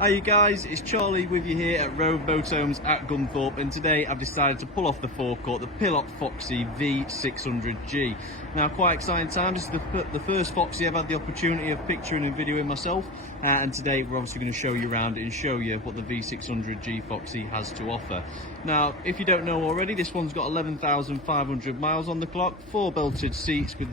Hi you guys, it's Charlie with you here at Road Motorhomes at Gunthorpe, and today I've decided to pull off the forecourt, the Pilock Foxy V600G. Now, quite exciting times. This is the first Foxy I've had the opportunity of picturing and videoing myself, and today we're obviously going to show you around and show you what the V600G Foxy has to offer. Now, if you don't know already, this one's got 11,500 miles on the clock, 4 belted seats with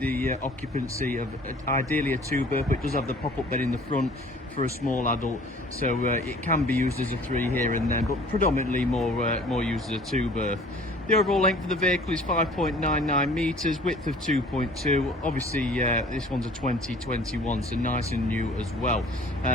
the occupancy of ideally a 2-berth, but it does have the pop-up bed in the front for a small adult, so it can be used as a 3 here and then, but predominantly more used as a 2-berth. The overall length of the vehicle is 5.99 metres, width of 2.2. Obviously, this one's a 2021, so nice and new as well.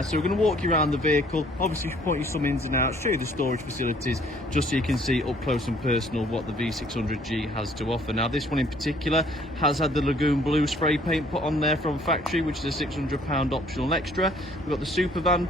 So we're going to walk you around the vehicle, obviously point you some ins and outs, show you the storage facilities, just so you can see up close and personal what the V600G has to offer. Now, this one in particular has had the Lagoon Blue spray paint put on there from factory, which is a £600 optional extra. We've got the Supervan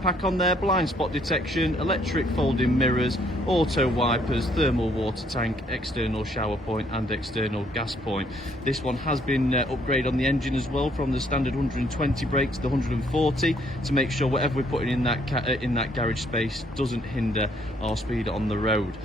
pack on there, blind spot detection, electric folding mirrors, auto wipers, thermal water tank, external shower point and external gas point. This one has been upgraded on the engine as well, from the standard 120 brake to the 140, to make sure whatever we're putting in that garage space doesn't hinder our speed on the road.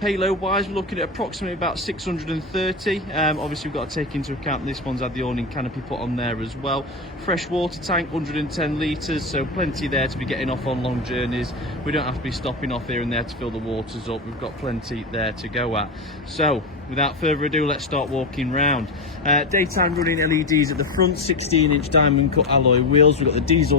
Payload wise, we're looking at approximately about 630. Obviously we've got to take into account this one's had the awning canopy put on there as well. Fresh water tank, 110 litres, so plenty there to be getting off on long journeys. We don't have to be stopping off here and there to fill the waters up. We've got plenty there to go at. So without further ado, let's start walking round. Daytime running LEDs at the front, 16-inch diamond cut alloy wheels. We've got the diesel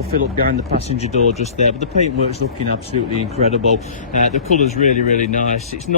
fill up behind the passenger door just there, but the paintwork's looking absolutely incredible. The colour's really nice. It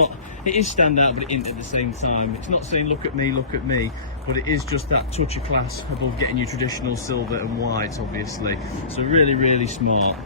is stand out, but it isn't at the same time. It's not saying look at me, but it is just that touch of class above getting you traditional silver and white, obviously. So really smart.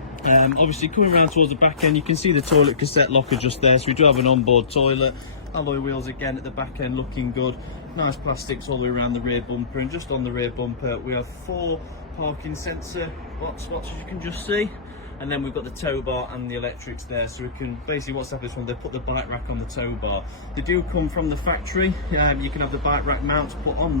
Obviously coming around towards the back end, you can see the toilet cassette locker just there, so we do have an onboard toilet. Alloy wheels again at the back end, looking good. Nice plastics all the way around the rear bumper, and just on the rear bumper we have 4 parking sensor box spots, as you can just see. And then we've got the tow bar and the electrics there, so we can basically, what's happened is when they put the bike rack on the tow bar, they do come from the factory. You can have the bike rack mounts put on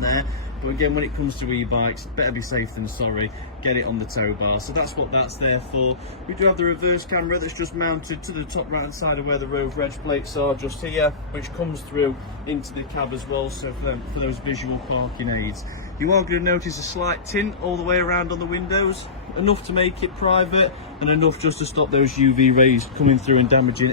there, but again, when it comes to e-bikes, better be safe than sorry, get it on the tow bar. So that's what that's there for. We do have the reverse camera that's just mounted to the top right hand side of where the road reg plates are, just here, which comes through into the cab as well, so for those visual parking aids. You are going to notice a slight tint all the way around on the windows, enough to make it private and enough just to stop those UV rays coming through and damaging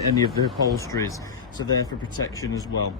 any of the upholsteries, so there for protection as well.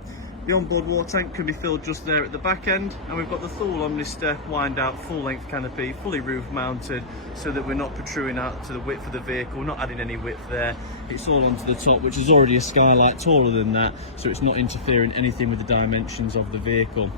The onboard water tank can be filled just there at the back end, and we've got the Thule Omnister wind out full length canopy, fully roof mounted, so that we're not protruding out to the width of the vehicle, not adding any width there. It's all onto the top, which is already a skylight taller than that, so it's not interfering anything with the dimensions of the vehicle.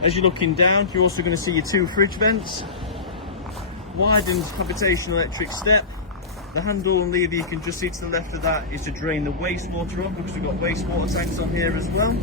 As you're looking down, you're also going to see your 2 fridge vents, widened habitation electric step. The handle and lever you can just see to the left of that is to drain the wastewater off, because we've got wastewater tanks on here as well.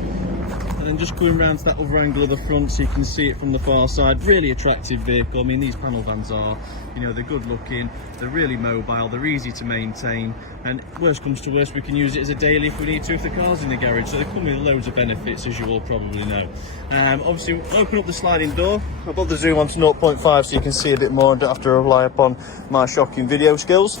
And then just going around to that other angle of the front so you can see it from the far side. Really attractive vehicle. I mean, these panel vans are, you know, they're good looking, they're really mobile, they're easy to maintain, and worst comes to worst, we can use it as a daily if we need to, if the car's in the garage. So they come with loads of benefits, as you all probably know. Obviously, we'll open up the sliding door. I've got the zoom on to 0.5 so you can see a bit more and don't have to rely upon my shocking video skills.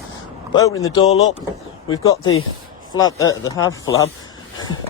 But opening the door up, we've got the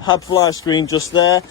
hab fly screen just there.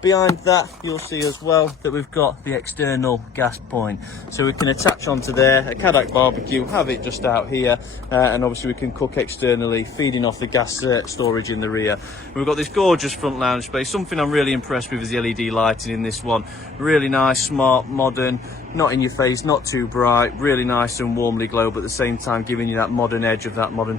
Behind that, you'll see as well that we've got the external gas point, so we can attach onto there a Caddock barbecue, have it just out here, and obviously we can cook externally, feeding off the gas storage in the rear. We've got this gorgeous front lounge space. Something I'm really impressed with is the LED lighting in this one. Really nice, smart, modern, not in your face, not too bright, really nice and warmly glow, but at the same time giving you that modern edge of that modern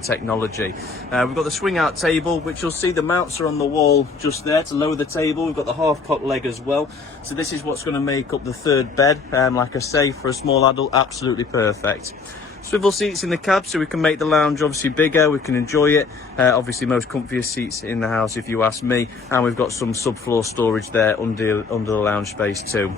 technology. We've got the swing out table, which you'll see the mounts are on the wall just there to lower the table. We've got the half cock leg as well, so this is what's going to make up the 3rd bed. Like I say, for a small adult, absolutely perfect. Swivel seats in the cab, so we can make the lounge obviously bigger, we can enjoy it. Obviously most comfiest seats in the house if you ask me, and we've got some subfloor storage there under the lounge space too.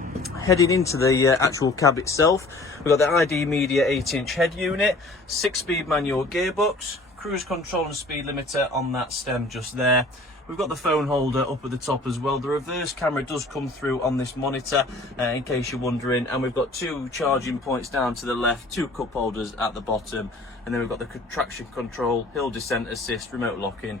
Heading into the actual cab itself, we've got the ID Media 8-inch head unit, 6-speed manual gearbox, cruise control and speed limiter on that stem just there. We've got the phone holder up at the top as well. The reverse camera does come through on this monitor, in case you're wondering, and we've got 2 charging points down to the left, 2 cup holders at the bottom, and then we've got the traction control, hill descent assist, remote locking,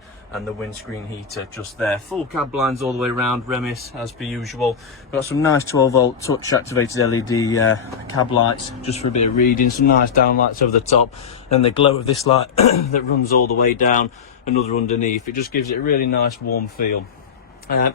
and the windscreen heater just there. Full cab lines all the way around, Remis as per usual. Got some nice 12-volt touch activated LED cab lights just for a bit of reading, some nice downlights over the top, and the glow of this light that runs all the way down, another underneath. It just gives it a really nice warm feel.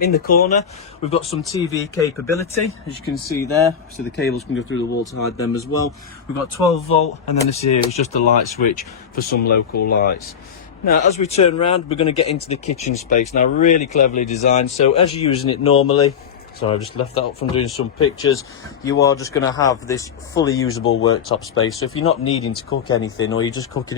In the corner we've got some TV capability, as you can see there, so the cables can go through the wall to hide them as well. We've got 12-volt, and then this here is just a light switch for some local lights. Now as we turn around, we're going to get into the kitchen space. Now really cleverly designed, so as you're using it normally, sorry, I've just left that up from doing some pictures, you are just going to have this fully usable worktop space. So if you're not needing to cook anything, or you're just cooking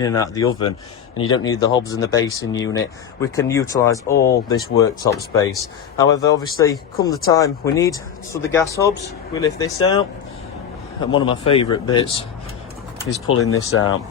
in and out of the oven and you don't need the hobs and the basin unit, we can utilise all this worktop space. However, obviously come the time we need so the gas hobs, we lift this out, and one of my favourite bits is pulling this out.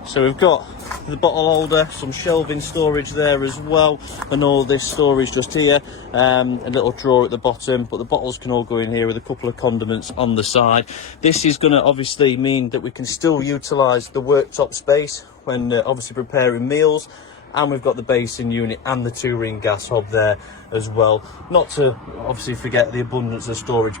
So we've got the bottle holder, some shelving storage there as well, and all this storage just here, a little drawer at the bottom, but the bottles can all go in here with a couple of condiments on the side. This is going to obviously mean that we can still utilise the worktop space when obviously preparing meals, and we've got the basin unit and the 2-ring gas hob there as well. Not to obviously forget the abundance of storage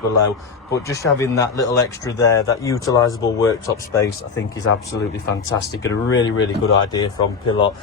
below, but just having that little extra there, that utilisable worktop space, I think is absolutely fantastic, and a really good idea from Pilot.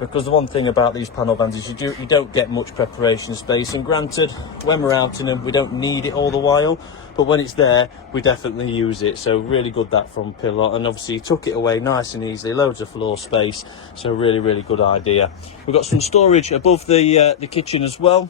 Because the one thing about these panel vans is you don't get much preparation space, and granted, when we're out in them we don't need it all the while, but when it's there we definitely use it. So really good that from Pilot, and obviously took it away nice and easily, loads of floor space, so really good idea. We've got some storage above the kitchen as well.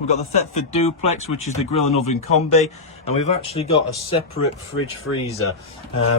We've got the Thetford Duplex, which is the grill and oven combi, and we've actually got a separate fridge freezer,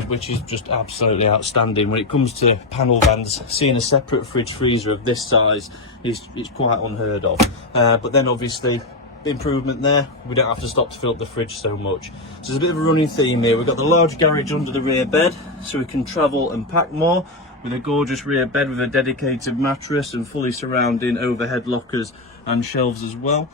which is just absolutely outstanding. When it comes to panel vans, seeing a separate fridge freezer of this size is quite unheard of. But then obviously the improvement there, we don't have to stop to fill up the fridge so much. So there's a bit of a running theme here. We've got the large garage under the rear bed, so we can travel and pack more, with a gorgeous rear bed with a dedicated mattress and fully surrounding overhead lockers and shelves as well.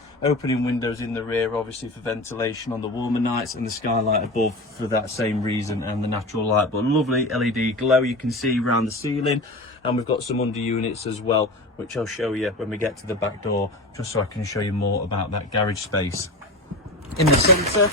Opening windows in the rear obviously for ventilation on the warmer nights, and the skylight above for that same reason, and the natural light. But lovely LED glow you can see around the ceiling, and we've got some under units as well, which I'll show you when we get to the back door, just so I can show you more about that garage space. In the centre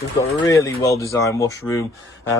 we've got a really well designed washroom,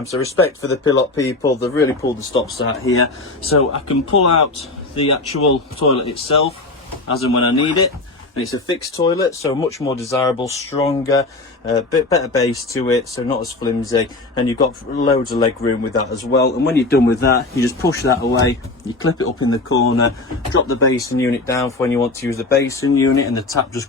so respect for the Pilot people, they've really pulled the stops out here, so I can pull out the actual toilet itself as and when I need it, and it's a fixed toilet, so much more desirable, stronger, a bit better base to it, so not as flimsy, and you've got loads of leg room with that as well. And when you're done with that, you just push that away, you clip it up in the corner, drop the basin unit down for when you want to use the basin unit, and the tap just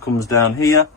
comes down here.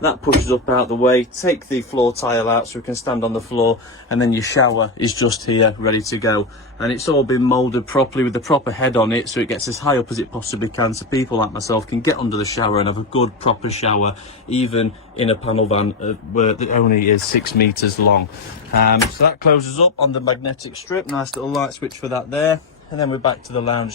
That pushes up out the way, take the floor tile out so we can stand on the floor, and then your shower is just here ready to go. And it's all been moulded properly with the proper head on it, so it gets as high up as it possibly can, so people like myself can get under the shower and have a good proper shower, even in a panel van where it only is 6 meters long. So that closes up on the magnetic strip, nice little light switch for that there. And then we're back to the lounge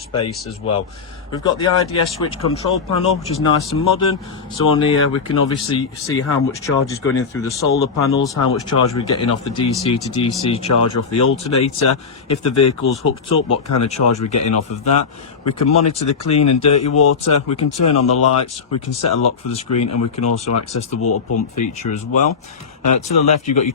space as well. We've got the IDS switch control panel, which is nice and modern. So on here we can obviously see how much charge is going in through the solar panels, how much charge we're getting off the DC to DC charge off the alternator. If the vehicle's hooked up, what kind of charge we're getting off of that. We can monitor the clean and dirty water, we can turn on the lights, we can set a lock for the screen, and we can also access the water pump feature as well. To the left you've got your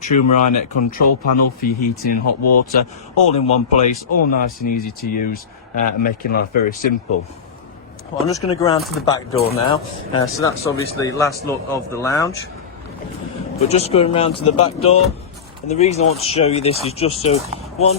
Truma iNet control panel for your heating and hot water, all in one place, all nice and easy to use, and making life very simple. Well, I'm just going to go around to the back door now, so that's obviously last look of the lounge, but just going around to the back door, and the reason I want to show you this is just so, one,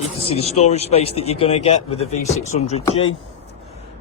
you can see the storage space that you're going to get with the V600G,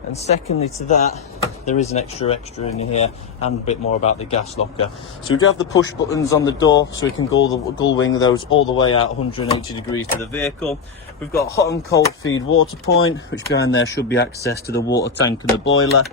and secondly to that, there is an extra in here, and a bit more about the gas locker. So we do have the push buttons on the door, so we can gull wing those all the way out 180 degrees to the vehicle. We've got hot and cold feed water point, which behind there should be access to the water tank and the boiler.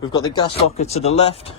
We've got the gas locker to the left,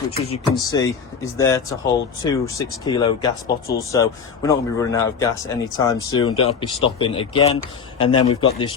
which as you can see is there to hold 2 6-kilo gas bottles, so we're not going to be running out of gas anytime soon, don't have to be stopping again. And then we've got this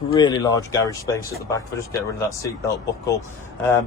really large garage space at the back, if I just get rid of that seatbelt buckle,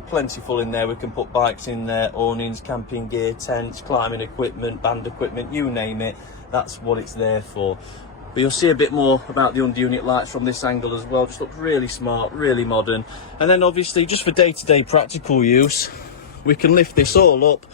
plenty full in there. We can put bikes in there, awnings, camping gear, tents, climbing equipment, band equipment, you name it, that's what it's there for. but you'll see a bit more about the under unit lights from this angle as well. Just looks really smart, really modern. And then obviously just for day-to-day practical use, we can lift this all up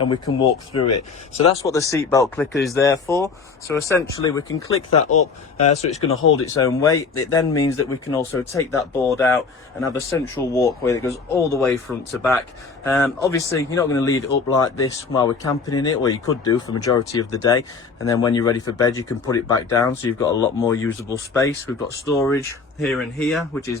and we can walk through it. So that's what the seatbelt clicker is there for. So essentially we can click that up so it's going to hold its own weight. It then means that we can also take that board out and have a central walkway that goes all the way front to back. Obviously you're not going to leave it up like this while we're camping in it, or you could do for the majority of the day, and then when you're ready for bed you can put it back down, so you've got a lot more usable space. We've got storage here and here, which is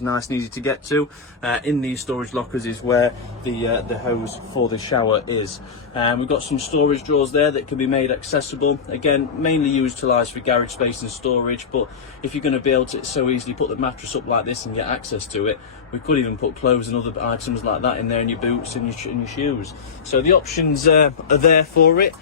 nice and easy to get to. In these storage lockers is where the hose for the shower is. We've got some storage drawers there that can be made accessible. Again, mainly utilised for garage space and storage, but if you're going to be able to so easily put the mattress up like this and get access to it, we could even put clothes and other items like that in there, and your boots and your shoes. So the options are there for it.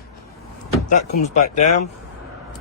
That comes back down,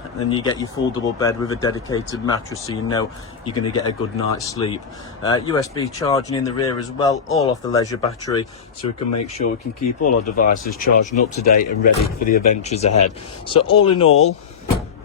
and then you get your full double bed with a dedicated mattress, so you know you're going to get a good night's sleep. USB charging in the rear as well, all off the leisure battery, so we can make sure we can keep all our devices charged and up to date and ready for the adventures ahead. So all in all,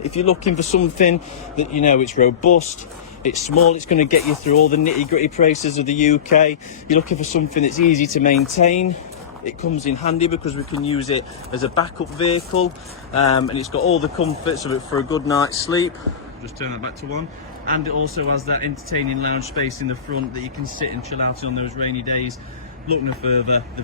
if you're looking for something that you know it's robust, it's small, it's going to get you through all the nitty-gritty places of the UK, you're looking for something that's easy to maintain, it comes in handy because we can use it as a backup vehicle, and it's got all the comforts of it for a good night's sleep. Just turn that back to one. And it also has that entertaining lounge space in the front that you can sit and chill out on those rainy days. Look no further, the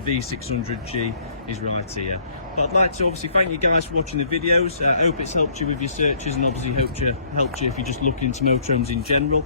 V600G is right here. But I'd like to obviously thank you guys for watching the videos. I hope it's helped you with your searches, and obviously helped you if you're just looking to motorhomes in general.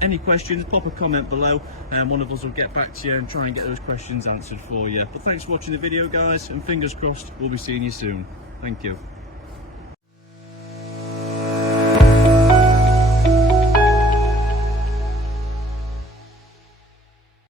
Any questions, pop a comment below and one of us will get back to you and try and get those questions answered for you. But thanks for watching the video guys, and fingers crossed we'll be seeing you soon. Thank you.